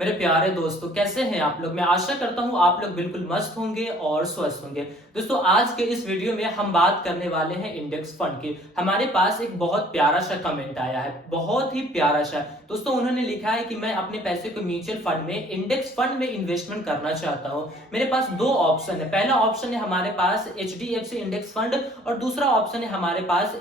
मेरे प्यारे दोस्तों, कैसे हैं आप लोग। मैं आशा करता हूं आप लोग बिल्कुल मस्त होंगे और स्वस्थ होंगे। दोस्तों, आज के इस वीडियो में हम बात करने वाले हैं इंडेक्स फंड की। हमारे पास एक बहुत प्यारा सा कमेंट आया है, बहुत ही प्यारा सा। दोस्तों, उन्होंने लिखा है कि मैं अपने पैसे को म्यूचुअल फंड में, इंडेक्स फंड में इन्वेस्टमेंट करना चाहता हूं। मेरे पास दो ऑप्शन है। पहला ऑप्शन है हमारे पास HDFC इंडेक्स फंड और दूसरा ऑप्शन है हमारे पास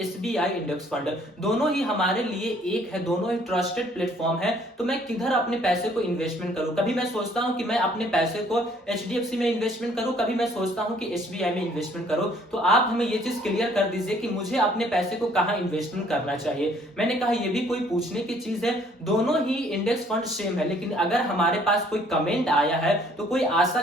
SBI इंडेक्स फंड। दोनों ही हमारे लिए एक है, दोनों ही ट्रस्टेड प्लेटफॉर्म है। तो मैं किधर अपने पैसे को इन्वेस्टमेंट करूं? कभी मैं सोचता हूं कि मैं अपने पैसे को HDFC में इन्वेस्टमेंट करूं, कभी मैं सोचता हूं कि SBI में इन्वेस्टमेंट करूं। तो आप हमें ये चीज क्लियर कर दीजिए कि मुझे अपने पैसे को कहां इन्वेस्टमेंट करना चाहिए। मैंने कहा ये भी कोई पूछने की चीज है, दोनों ही इंडेक्स फंड सेम है। लेकिन अगर हमारे पास कोई कमेंट आया है तो कोई आशा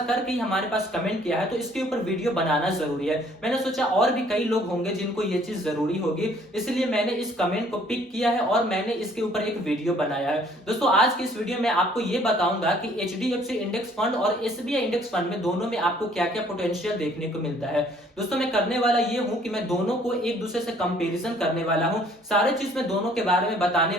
करके ही हमारे पास कमेंट किया है, तो इसके ऊपर वीडियो बनाना जरूरी है। मैंने सोचा और भी कई लोग होंगे जिनको ये चीज जरूरी होगी, इसलिए मैंने इस कमेंट को पिक किया है और मैंने इसके ऊपर एक वीडियो बनाया है। दोस्तों, आज की इस वीडियो में आपको ये बताऊंगा कि HDFC इंडेक्स फंड और SBI इंडेक्स फंड में दोनों में आपको क्या क्या पोटेंशियल देखने को मिलता है। दोस्तों, मैं करने वाला ये हूं कि मैं दोनों को एक दूसरे से कंपैरिजन करने वाला हूं, सारे चीज मैं दोनों के बारे में बताने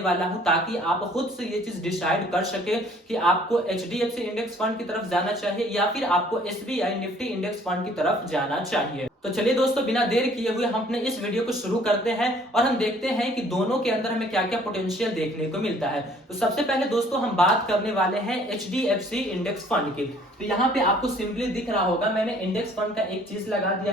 वाला हूं, ताकि आप खुद से ये चीज डिसाइड कर सके कि आपको HDFC इंडेक्स फंड की तरफ जाना चाहिए या फिर आपको SBI निफ्टी इंडेक्स फंड की तरफ जाना चाहिए। तो चलिए दोस्तों, बिना देर किए हुए हम अपने इस वीडियो को शुरू करते हैं और हम देखते हैं कि दोनों के अंदर हमें क्या क्या पोटेंशियल देखने को मिलता है। तो सबसे पहले दोस्तों हम बात करने वाले हैं HDFC इंडेक्स फंड की। तो यहाँ पे आपको सिंपली दिख रहा होगा, मैंने इंडेक्स फंड का एक चीज लगा दिया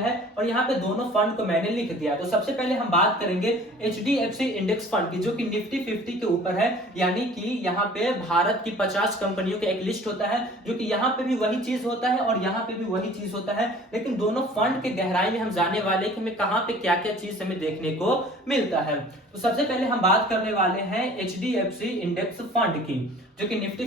है और यहाँ पे दोनों फंड को मैंने लिख दिया। तो सबसे पहले हम बात करेंगे HDFC इंडेक्स फंड की, जो कि निफ्टी 50 के ऊपर है। यानी कि यहाँ पे भारत की 50 कंपनियों का एक लिस्ट होता है, जो कि यहाँ पे भी वही चीज होता है और यहाँ पे भी वही चीज होता है। लेकिन दोनों फंड के गहराई में हम जाने वाले हैं कि हमें कहां पे क्या क्या चीज हमें देखने को मिलता है। तो सबसे पहले हम बात करने वाले हैं HDFC इंडेक्स फंड की, जो कि निफ्टी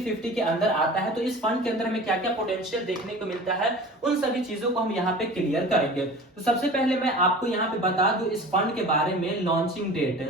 50 के अंदर आता है। तो इस फंड के अंदर हमें क्या क्या पोटेंशियल देखने को मिलता है, उन सभी चीजों को हम यहाँ पे क्लियर करेंगे। तो सबसे पहले मैं आपको यहाँ पे बता दूं इस फंड के बारे में, लॉन्चिंग डेट,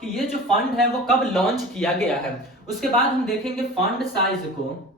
कि ये जो फंड है वो कब लॉन्च किया गया है। उसके बाद हम देखेंगे फंड साइज को,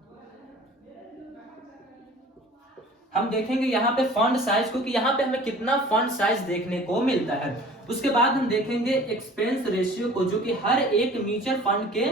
हम देखेंगे यहाँ पे फंड साइज को कि यहाँ पे हमें कितना फंड साइज देखने को मिलता है। उसके बाद हम देखेंगे एक्सपेंस रेशियो को, जो कि हर एक म्यूचुअल फंड के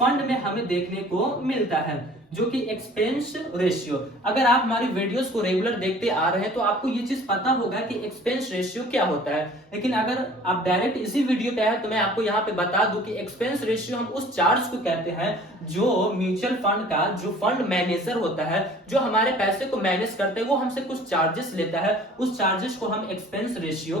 फंड में हमें देखने को मिलता है, जो कि एक्सपेंस रेशियो। अगर आप हमारी वीडियोस को रेगुलर देखते आ रहे हैं तो आपको ये चीज पता होगा कि एक्सपेंस रेशियो क्या होता है। लेकिन अगर आप डायरेक्ट इसी वीडियो पे आए तो मैं आपको यहाँ पे बता दूं कि एक्सपेंस रेशियो हम उस चार्ज को कहते हैं जो म्यूचुअल फंड का जो फंड मैनेजर होता है, जो हमारे पैसे को मैनेज करते हैं, वो हमसे कुछ चार्जेस लेता है। उस चार्जेस को हम एक्सपेंस रेशियो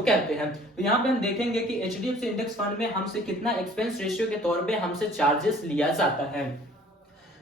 कहते हैं। तो यहाँ पे हम देखेंगे कि HDFC इंडेक्स फंड में हमसे कितना एक्सपेंस रेशियो के तौर पे हमसे चार्जेस लिया जाता है।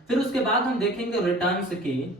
फिर उसके बाद हम देखेंगे रिटर्न्स की,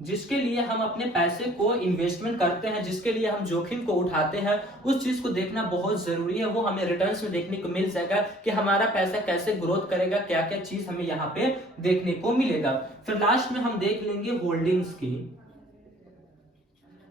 जिसके लिए हम अपने पैसे को इन्वेस्टमेंट करते हैं, जिसके लिए हम जोखिम को उठाते हैं, उस चीज को देखना बहुत जरूरी है। वो हमें रिटर्न्स में देखने को मिल जाएगा कि हमारा पैसा कैसे ग्रोथ करेगा, क्या क्या चीज हमें यहाँ पे देखने को मिलेगा। फिर लास्ट में हम देख लेंगे होल्डिंग्स की,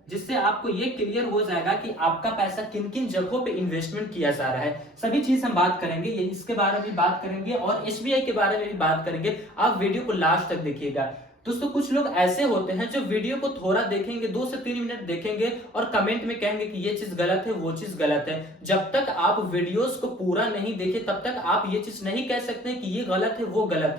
जिससे आपको ये क्लियर हो जाएगा कि आपका पैसा किन किन जगहों पे इन्वेस्टमेंट किया जा रहा है। सभी चीज हम बात करेंगे, ये इसके बारे में भी बात करेंगे और SBI के बारे में भी बात करेंगे। आप वीडियो को लास्ट तक देखिएगा। दोस्तों, कुछ लोग ऐसे होते हैं जो वीडियो को थोड़ा देखेंगे, 2 से 3 मिनट देखेंगे और कमेंट में कहेंगे कि ये चीज गलत है, वो चीज गलत है। जब तक आप वीडियोस को पूरा नहीं देखे तब तक आप ये चीज नहीं कह सकते कि ये गलत है, वो गलत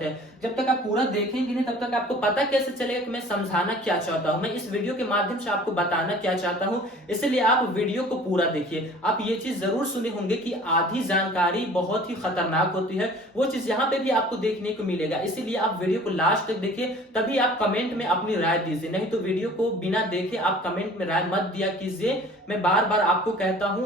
है। जब तक आप पूरा देखेंगे नहीं तब तक आपको पता कैसे चलेगा कि मैं समझाना क्या चाहता हूं, मैं इस वीडियो के माध्यम से आपको बताना क्या चाहता हूं। इसलिए आप वीडियो को पूरा देखिए। आप ये चीज जरूर सुने होंगे कि आधी जानकारी बहुत ही खतरनाक होती है, वो चीज यहाँ पे भी आपको देखने को मिलेगा। इसीलिए आप वीडियो को लास्ट तक देखिए, तभी आप कमेंट में अपनी राय दीजिए। नहीं तो वीडियो को बिना देखे आप कमेंट में राय मत दिया कीजिए। मैं बार बार आपको कहता हूं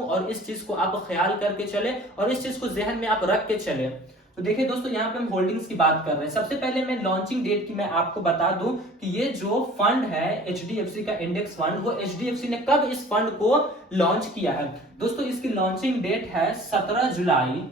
और इस चीज को आप ख्याल करके चले और इस चीज को जहन में आप रख के चले। तो देखिए दोस्तों, यहाँ पे हम होल्डिंग्स की बात कर रहे हैं। सबसे पहले मैं लॉन्चिंग डेट की मैं आपको बता दूं कि ये जो फंड है HDFC का इंडेक्स फंड, वो HDFC ने कब इस फंड को लॉन्च किया है। दोस्तों, इसकी लॉन्चिंग डेट है 17 जुलाई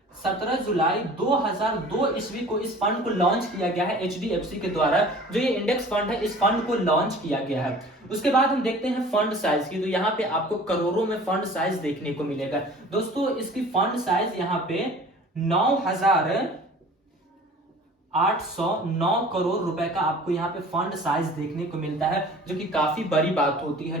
2002 ईस्वी को इस फंड को लॉन्च किया गया है HDFC के द्वारा। जो ये इंडेक्स फंड है, इस फंड को लॉन्च किया गया है। उसके बाद हम देखते हैं फंड साइज की। तो यहाँ पे आपको करोड़ों में फंड साइज देखने को मिलेगा। दोस्तों, इसकी फंड साइज यहाँ पे 9,809 करोड़ रुपए का आपको यहाँ पे फंड साइज देखने को मिलता है, जो कि काफी बड़ी बात होती है।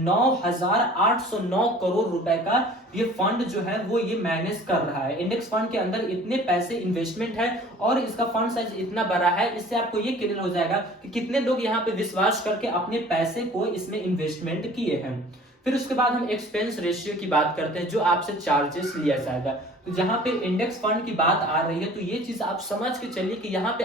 9,809 करोड़ रुपए का ये फंड जो है वो ये मैनेज कर रहा है। इंडेक्स फंड के अंदर इतने पैसे इन्वेस्टमेंट है और इसका फंड साइज इतना बड़ा है, इससे आपको ये क्लियर हो जाएगा कि कितने लोग यहाँ पे विश्वास करके अपने पैसे को इसमें इन्वेस्टमेंट किए हैं। फिर उसके बाद हम एक्सपेंस रेशियो की बात करते हैं, जो आपसे चार्जेस लिया जाएगा। तो जहां पे इंडेक्स फंड की बात आ रही है तो ये चीज आप समझ के चलिए कि यहाँ पे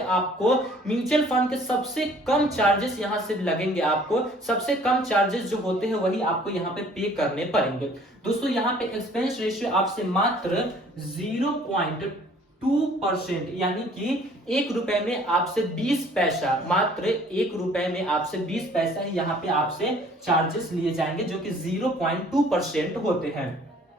आपको म्यूचुअल फंड के सबसे कम चार्जेस यहाँ से लगेंगे। आपको सबसे कम चार्जेस जो होते हैं वही आपको यहाँ पे पे करने पड़ेंगे। दोस्तों यहाँ पे एक्सपेंस रेशियो आपसे मात्र 0.2% यानी कि 1 रुपए में आपसे 20 पैसा, मात्र 1 रुपए में आपसे 20 पैसा ही यहाँ पे आपसे चार्जेस लिए जाएंगे, जो कि 0.2% होते हैं।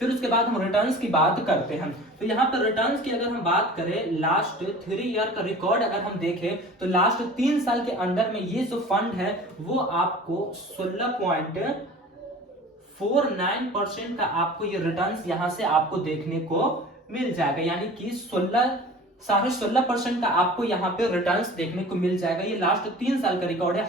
फिर उसके बाद हम रिटर्न्स की बात करते हैं। तो यहाँ पर रिटर्न्स की अगर हम बात करें, लास्ट 3 ईयर का रिकॉर्ड अगर हम देखें तो लास्ट 3 साल के अंदर में ये जो फंड है वो आपको 16.49% का आपको ये रिटर्न्स यहाँ से आपको देखने को मिल जाएगा, यानी कि 16.5% का आपको यहाँ पे रिटर्न्स देखने को मिल जाएगा। ये लास्ट 3 साल का रिकॉर्ड है,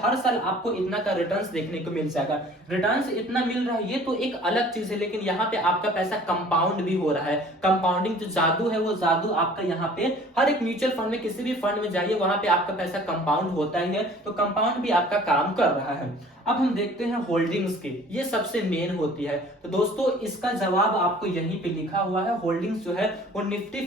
हर साल आपको इतना का रिटर्न्स देखने को मिल जाएगा। रिटर्न्स इतना मिल रहा है ये तो एक अलग चीज है, लेकिन यहाँ पे आपका पैसा कंपाउंड भी हो रहा है। कंपाउंडिंग जो जादू है वो जादू आपका यहाँ पे हर एक म्यूचुअल फंड में, किसी भी फंड में जाइए वहां पे आपका पैसा कंपाउंड होता ही है, तो कंपाउंड भी आपका काम कर रहा है। अब हम देखते हैं होल्डिंग्स की, ये सबसे मेन होती है। तो दोस्तों इसका जवाब आपको यहीं पे लिखा हुआ है। होल्डिंग्स जो है वो निफ्टी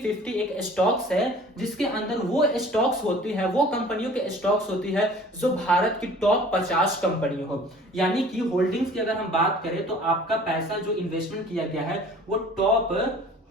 50 एक स्टॉक्स है जिसके अंदर वो स्टॉक्स होती है, वो कंपनियों के स्टॉक्स होती है जो भारत की टॉप 50 कंपनी हो। यानी कि होल्डिंग्स की अगर हम बात करें तो आपका पैसा जो इन्वेस्टमेंट किया गया है वो टॉप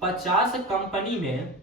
50 कंपनी में,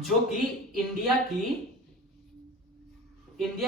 जो कि इंडिया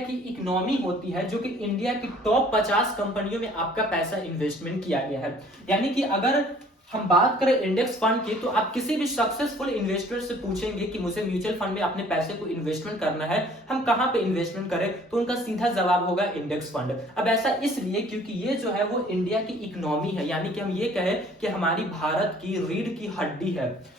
की इकोनॉमी होती है, जो कि इंडिया की टॉप 50 कंपनियों में आपका पैसा इन्वेस्टमेंट किया गया है। यानी कि अगर हम बात करें इंडेक्स फंड की तो आप किसी भी सक्सेसफुल इन्वेस्टर से पूछेंगे कि मुझे म्यूचुअल फंड में अपने पैसे को इन्वेस्टमेंट करना है, हम कहां पे इन्वेस्टमेंट करें, तो उनका सीधा जवाब होगा इंडेक्स फंड। अब ऐसा इसलिए क्योंकि ये जो है वो इंडिया की इकोनॉमी है, यानी कि हम ये कहें कि हमारी भारत की रीढ़ की हड्डी है।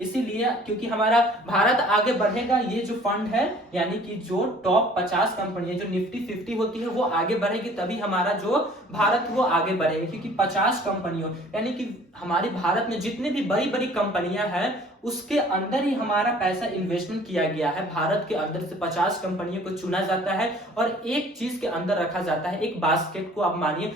इसीलिए क्योंकि हमारा भारत आगे बढ़ेगा, ये जो फंड है यानी कि जो टॉप 50 कंपनी है, जो निफ्टी 50 होती है वो आगे बढ़ेगी, तभी हमारा जो भारत वो आगे बढ़ेगा। क्योंकि 50 कंपनियों यानी कि हमारे भारत में जितने भी बड़ी बड़ी कंपनियां हैं उसके अंदर ही हमारा पैसा इन्वेस्टमेंट किया गया है। भारत के अंदर से 50 कंपनियों को चुना जाता है और एक चीज के अंदर रखा जाता है, एक बास्केट को आप मानिए,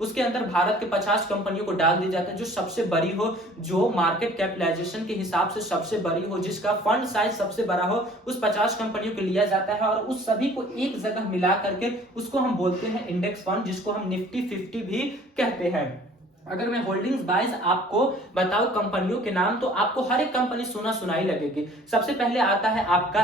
उसके अंदर भारत के 50 कंपनियों को डाल दिया जाता है, जो सबसे बड़ी हो, जो मार्केट कैपिटलाइजेशन के हिसाब से सबसे बड़ी हो, जिसका फंड साइज सबसे बड़ा हो, उस 50 कंपनियों को लिया जाता है और उस सभी को एक जगह मिला करके उसको हम बोलते हैं इंडेक्स फंड, जिसको हम निफ्टी 50 भी कहते हैं। अगर मैं होल्डिंग्स वाइज आपको बताऊं कंपनियों के नाम, तो आपको हर एक कंपनी सुना सुनाई लगेगी। सबसे पहले आता है आपका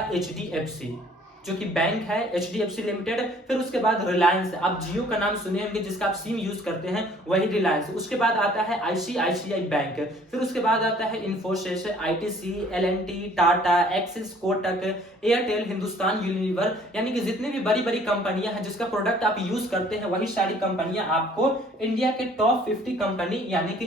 एचडीएफसी, जो कि बैंक है, एचडीएफसी लिमिटेड। फिर उसके बाद रिलायंस, आप जियो का नाम सुने होंगे, जिसका आप सिम यूज करते हैं, वही रिलायंस। उसके बाद आता है आईसीआईसीआई बैंक। फिर उसके बाद आता है इन्फोसिस, आईटीसी, एलएनटी, टाटा, एक्सिस, कोटक, एयरटेल, हिंदुस्तान यूनिलीवर, यानी कि जितनी भी बड़ी बड़ी कंपनियां हैं जिसका प्रोडक्ट आप यूज करते हैं, वही सारी कंपनियां आपको इंडिया के टॉप 50 कंपनी यानी कि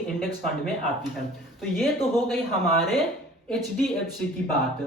इंडेक्स फंड में आती है। तो ये तो हो गई हमारे एचडीएफसी की बात।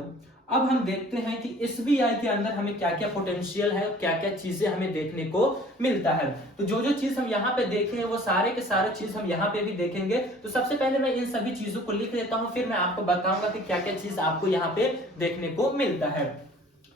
अब हम देखते हैं कि एसबीआई के अंदर हमें क्या क्या पोटेंशियल है, क्या क्या चीजें हमें देखने को मिलता है। तो जो जो चीज हम यहाँ पे देखे हैं वो सारे के सारे चीज हम यहाँ पे भी देखेंगे। तो सबसे पहले मैं इन सभी चीजों को लिख लेता हूँ, फिर मैं आपको बताऊंगा कि क्या क्या चीज आपको यहाँ पे देखने को मिलता है।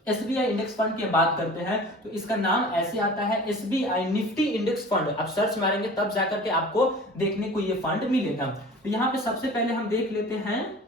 एसबीआई इंडेक्स फंड की बात करते हैं तो इसका नाम ऐसे आता है, एसबीआई निफ्टी इंडेक्स फंड। आप सर्च मारेंगे तब जाकर के आपको देखने को ये फंड मिलेगा। तो यहाँ पे सबसे पहले हम देख लेते हैं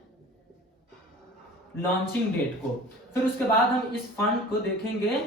लॉन्चिंग डेट को, फिर उसके बाद हम इस फंड को देखेंगे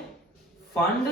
फंड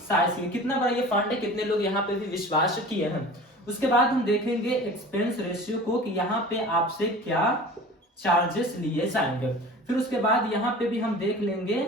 साइज में, कितना बड़ा ये फंड है, कितने लोग यहाँ पे भी विश्वास किए हैं। उसके बाद हम देखेंगे एक्सपेंस रेशियो को कि यहाँ पे आपसे क्या चार्जेस लिए जाएंगे। फिर उसके बाद यहाँ पे भी हम देख लेंगे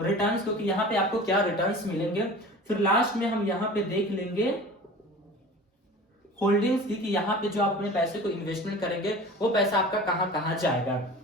रिटर्न्स को कि यहाँ पे आपको क्या रिटर्न्स मिलेंगे। फिर लास्ट में हम यहाँ पे देख लेंगे होल्डिंग्स की कि यहाँ पे जो आप अपने पैसे को इन्वेस्टमेंट करेंगे वो पैसा आपका कहां कहां जाएगा।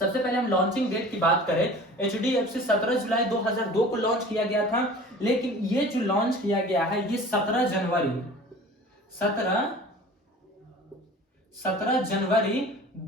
सबसे पहले हम लॉन्चिंग डेट की बात करें, एचडीएफसी 17 जुलाई 2002 को लॉन्च किया गया था, लेकिन ये जो लॉन्च किया गया है ये 17 जनवरी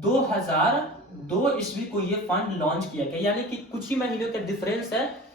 2002 ईस्वी को ये फंड लॉन्च किया गया, यानी कि कुछ ही महीनों का डिफरेंस है।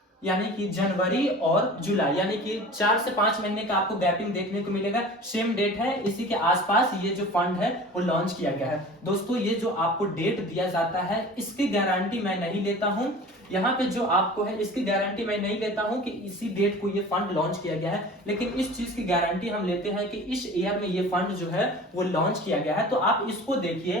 यानी कि जनवरी और जुलाई, यानी कि 4 से 5 महीने का आपको गैपिंग देखने को मिलेगा। सेम डेट है, इसी के आसपास ये जो फंड है वो लॉन्च किया गया है। दोस्तों ये जो आपको डेट दिया जाता है इसकी गारंटी मैं नहीं लेता हूं। यहाँ पे जो आपको है इसकी गारंटी मैं नहीं लेता हूं कि इसी डेट को ये फंड लॉन्च किया गया है, लेकिन इस चीज की गारंटी हम लेते हैं कि इस ईयर में ये फंड जो है वो लॉन्च किया गया है। तो आप इसको देखिए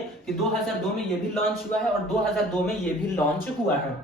कि 2002 में ये भी लॉन्च हुआ है और 2002 में ये भी लॉन्च हुआ है।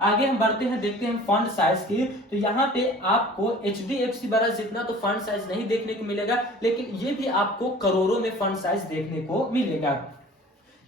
आगे हम बढ़ते हैं, देखते हैं फंड साइज की। तो यहाँ पे आपको HDFC बड़ा जितना तो फंड साइज नहीं देखने को मिलेगा, लेकिन ये भी आपको करोड़ों में फंड साइज देखने को मिलेगा।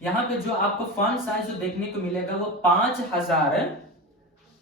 यहाँ पे जो आपको फंड साइज जो देखने को मिलेगा वो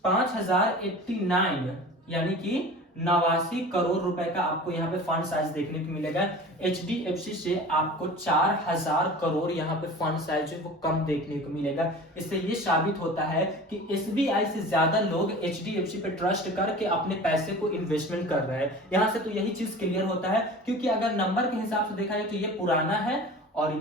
5089 यानी कि 89 करोड़ रुपए का आपको यहाँ पे फंड साइज देखने को मिलेगा। HDFC से आपको 4000 करोड़ यहाँ पे फंड साइज जो कम देखने को मिलेगा। इससे ये साबित होता है कि SBI से ज्यादा लोग HDFC पे ट्रस्ट करके अपने पैसे को इन्वेस्टमेंट कर रहे हैं। यहाँ से तो यही चीज क्लियर होता है, क्योंकि अगर नंबर के हिसाब से देखा जाए तो ये पुराना है और ये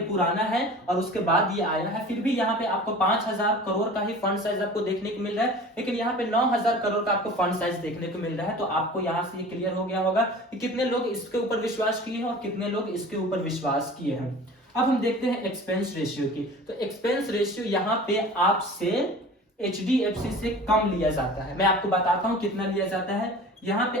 पुराना है और उसके बाद ये आया है, फिर भी यहाँ पे आपको 5000 करोड़ का ही फंड साइज आपको देखने को मिल रहा है, लेकिन यहाँ पे 9000 करोड़ का आपको फंड साइज देखने को मिल रहा है। तो आपको यहाँ से ये क्लियर हो गया होगा कि कितने लोग इसके ऊपर विश्वास किए हैं और कितने लोग इसके ऊपर विश्वास किए हैं। अब हम देखते हैं एक्सपेंस रेशियो की। तो एक्सपेंस रेशियो यहाँ पे आपसे HDFC से कम लिया जाता है। मैं आपको बताता हूँ कितना लिया जाता है। यहाँ पे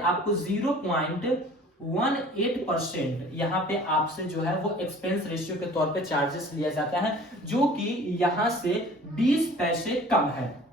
आपको 0.18% यहाँ पे आपसे जो है वो एक्सपेंस रेशियो के तौर पे चार्जेस लिया जाता है, जो कि यहाँ से 20 पैसे कम है।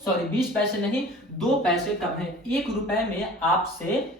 सॉरी 20 पैसे नहीं, 2 पैसे कम है। 1 रुपए में आपसे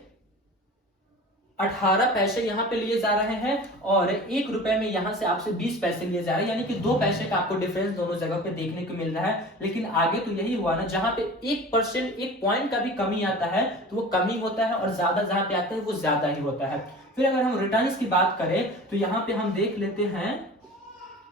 18 पैसे यहाँ पे लिए जा रहे हैं और 1 रुपए में यहाँ से आपसे 20 पैसे लिए जा रहे हैं, यानी कि 2 पैसे का आपको डिफरेंस दोनों जगह पे देखने को मिल रहा है। लेकिन आगे तो यही हुआ ना, जहां पे 1%, 1 पॉइंट का भी कमी आता है तो वो कम ही होता है और ज्यादा जहां पे आता है वो ज्यादा ही होता है। फिर अगर हम रिटर्न्स की बात करें तो यहाँ पे हम देख लेते हैं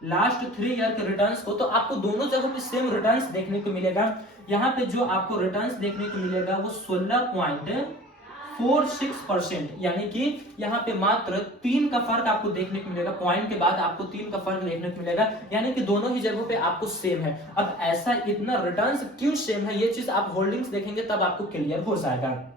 लास्ट 3 ईयर के रिटर्न्स को, तो आपको दोनों जगहों पे सेम रिटर्न्स देखने को मिलेगा। यहाँ पे जो आपको रिटर्न्स देखने को मिलेगा वो 16.46%, यानी कि यहाँ पे मात्र 3 का फर्क आपको देखने को मिलेगा। पॉइंट के बाद आपको 3 का फर्क देखने को मिलेगा, यानी कि दोनों ही जगहों पे आपको सेम है। अब ऐसा इतना रिटर्न्स क्यों सेम है, ये चीज आप होल्डिंग्स देखेंगे तब आपको क्लियर हो जाएगा।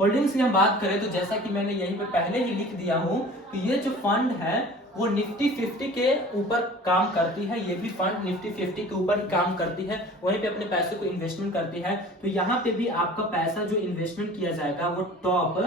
होल्डिंग्स की हम बात करें तो जैसा कि मैंने यहीं पे पहले ही लिख दिया हूं कि ये जो फंड है वो निफ्टी 50 के ऊपर काम करती है। ये भी फंड निफ्टी 50 के ऊपर काम करती है, वहीं पे अपने पैसे को इन्वेस्टमेंट करती है। तो यहाँ पे भी आपका पैसा जो इन्वेस्टमेंट किया जाएगा वो टॉप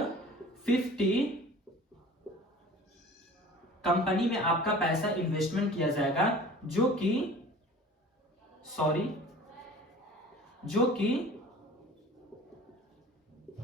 50 कंपनी में आपका पैसा इन्वेस्टमेंट किया जाएगा, जो कि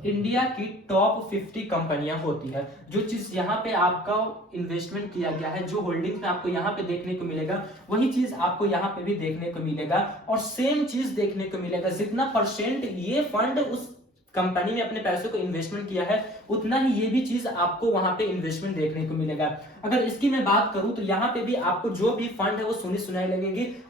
इंडिया की टॉप 50 कंपनियां होती है। जो चीज यहाँ पे आपका इन्वेस्टमेंट किया गया है, जो होल्डिंग्स में आपको यहाँ पे देखने को मिलेगा, वही चीज आपको यहाँ पे भी देखने को मिलेगा और सेम चीज देखने को मिलेगा। जितना परसेंट ये फंड उस कंपनी में अपने पैसों को इन्वेस्टमेंट किया है, उतना ही ये भी चीज आपको वहां पे इन्वेस्टमेंट देखने को मिलेगा। अगर इसकी मैं बात करूं तो यहाँ पे भी आपको जो भी फंड है वो सुनी सुनाई लगेगी।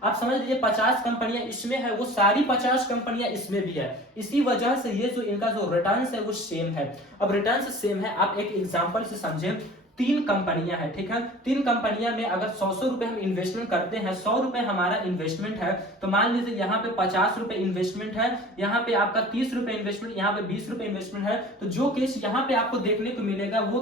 आप समझ लीजिए 50 कंपनियां इसमें है, वो सारी 50 कंपनियां इसमें भी है। इसी वजह से ये जो इनका जो रिटर्न्स है वो सेम है। अब रिटर्न्स सेम है, आप एक एग्जांपल से समझें। 3 कंपनियां हैं, ठीक है। 3 कंपनियां में अगर 100 रुपए हम इन्वेस्टमेंट करते हैं, 100 रुपए हमारा इन्वेस्टमेंट है, तो मान लीजिए यहाँ पे 50 रुपए इन्वेस्टमेंट है, यहाँ पे आपका 30 रुपए इन्वेस्टमेंट, यहाँ पे 20 रुपए इन्वेस्टमेंट है। तो जो केस यहाँ पे आपको देखने को मिलेगा वो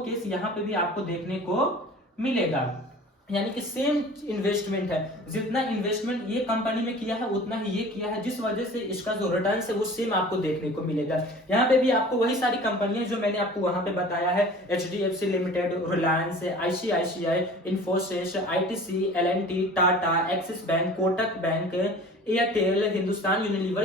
केस यहाँ पे भी आपको देखने को मिलेगा, यानी कि सेम इन्वेस्टमेंट है। जितना इन्वेस्टमेंट ये कंपनी में किया है उतना ही ये किया है, जिस वजह से इसका जो रिटर्न है वो सेम आपको देखने को मिलेगा। यहाँ पे भी आपको वही सारी कंपनियां जो मैंने आपको वहां पे बताया है, HDFC limited, Reliance, ICICI, Infosys, ITC, L&T, Tata, axis bank, Kotak bank, Airtel, Hindustan Unilever,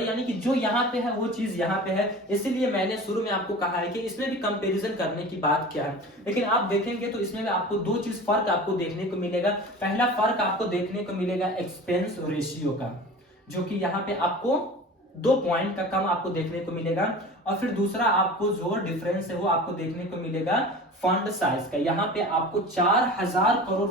यानी कि जो यहाँ पे है वो चीज यहाँ पे है। इसीलिए मैंने शुरू में आपको कहा है कि इसमें भी कंपैरिजन करने की बात क्या है। लेकिन आप देखेंगे तो इसमें भी आपको 2 चीज फर्क आपको देखने को मिलेगा। पहला फर्क आपको देखने को मिलेगा एक्सपेंस रेशियो का, जो कि यहाँ पे आपको 2 पॉइंट का कम आपको देखने को मिलेगा। और फिर दूसरा आपको जो डिफरेंस है वो आपको देखने को मिलेगा फंड साइज का। यहाँ पे आपको 4000 करोड़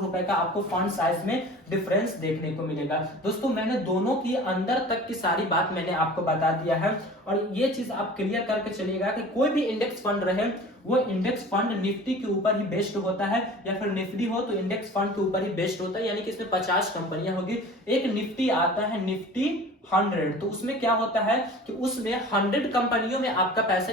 रुपए का आपको फंड साइज में डिफरेंस देखने को मिलेगा। दोस्तों मैंने दोनों की अंदर तक की सारी बात मैंने आपको बता दिया है, और ये चीज आप क्लियर करके चलिएगा कि कोई भी इंडेक्स फंड रहे वो इंडेक्स फंड निफ्टी के ऊपर ही बेस्ड होता है, या फिर निफ्टी हो तो इंडेक्स फंड के ऊपर ही बेस्ड होता है। यानी कि इसमें 50 कंपनियां होगी। एक निफ्टी आता है निफ्टी 100, तो उसमें क्या होता है कि उसमें 100 कंपनियों में आपका पैसा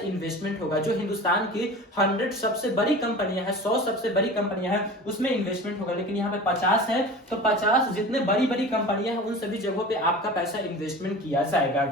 इन्वेस्टमेंट होगा। जो हिंदुस्तान की 100 सबसे बड़ी कंपनियां हैं, 100 सबसे बड़ी कंपनियां हैं, उसमें इन्वेस्टमेंट होगा। लेकिन यहाँ पे 50 है, तो 50 जितने बड़ी बड़ी कंपनियां हैं उन सभी जगहों पे आपका पैसा इन्वेस्टमेंट किया जाएगा।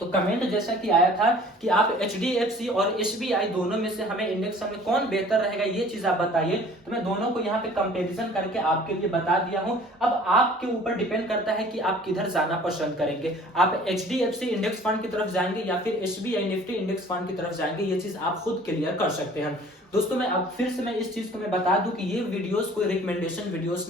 तो कमेंट जैसा कि आया था कि आप HDFC और SBI दोनों में से हमें इंडेक्स फंड में कौन बेहतर रहेगा, ये चीज आप बताइए। तो मैं दोनों को यहाँ पे कंपैरिजन करके आपके लिए बता दिया हूं। अब आपके ऊपर डिपेंड करता है कि आप किधर जाना पसंद करेंगे। आप HDFC इंडेक्स फंड की तरफ जाएंगे या फिर SBI निफ्टी इंडेक्स फंड की तरफ जाएंगे, ये चीज आप खुद क्लियर कर सकते हैं। दोस्तों मैं अब फिर से मैं इस चीज को मैं बता दूं कि ये वीडियोस कोई रिकमेंडेशन वीडियोस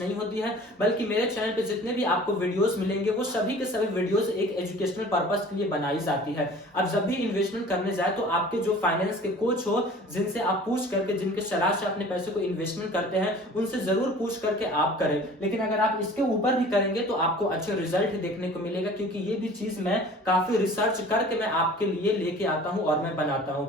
नहीं होती है, बल्कि मेरे चैनल पे जितने भी आपको वीडियोस मिलेंगे वो सभी के सभी वीडियोस एक एजुकेशनल पर्पस के लिए बनाई जाती है। अब जब भी इन्वेस्टमेंट करने जाए तो आपके जो फाइनेंस के कोच हो, जिनसे आप पूछ करके, जिनके सलाह से अपने पैसे को इन्वेस्टमेंट करते हैं, उनसे जरूर पूछ करके आप करें। लेकिन अगर आप इसके ऊपर भी करेंगे तो आपको अच्छे रिजल्ट देखने को मिलेगा, क्योंकि ये भी चीज मैं काफी रिसर्च करके मैं आपके लिए लेके आता हूं और मैं बनाता हूं।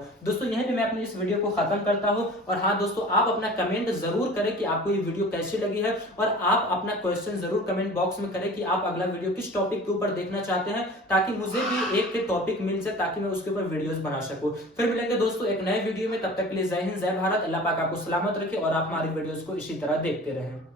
दोस्तों यहीं पे मैं अपनी इस वीडियो को खत्म करता हूं। और हाँ दोस्तों, आप अपना कमेंट जरूर करें कि आपको ये वीडियो कैसी लगी है, और आप अपना क्वेश्चन जरूर कमेंट बॉक्स में करें कि आप अगला वीडियो किस टॉपिक के ऊपर देखना चाहते हैं, ताकि मुझे भी एक टॉपिक मिल जाए, ताकि मैं उसके ऊपर वीडियोस बना सकूं। फिर मिलेंगे दोस्तों एक नए वीडियो में, तब तक के लिए जय हिंद जय भारत। अल्लाह पाक आपको सलामत रखे और आप हमारी वीडियोस को इसी तरह देखते रहें।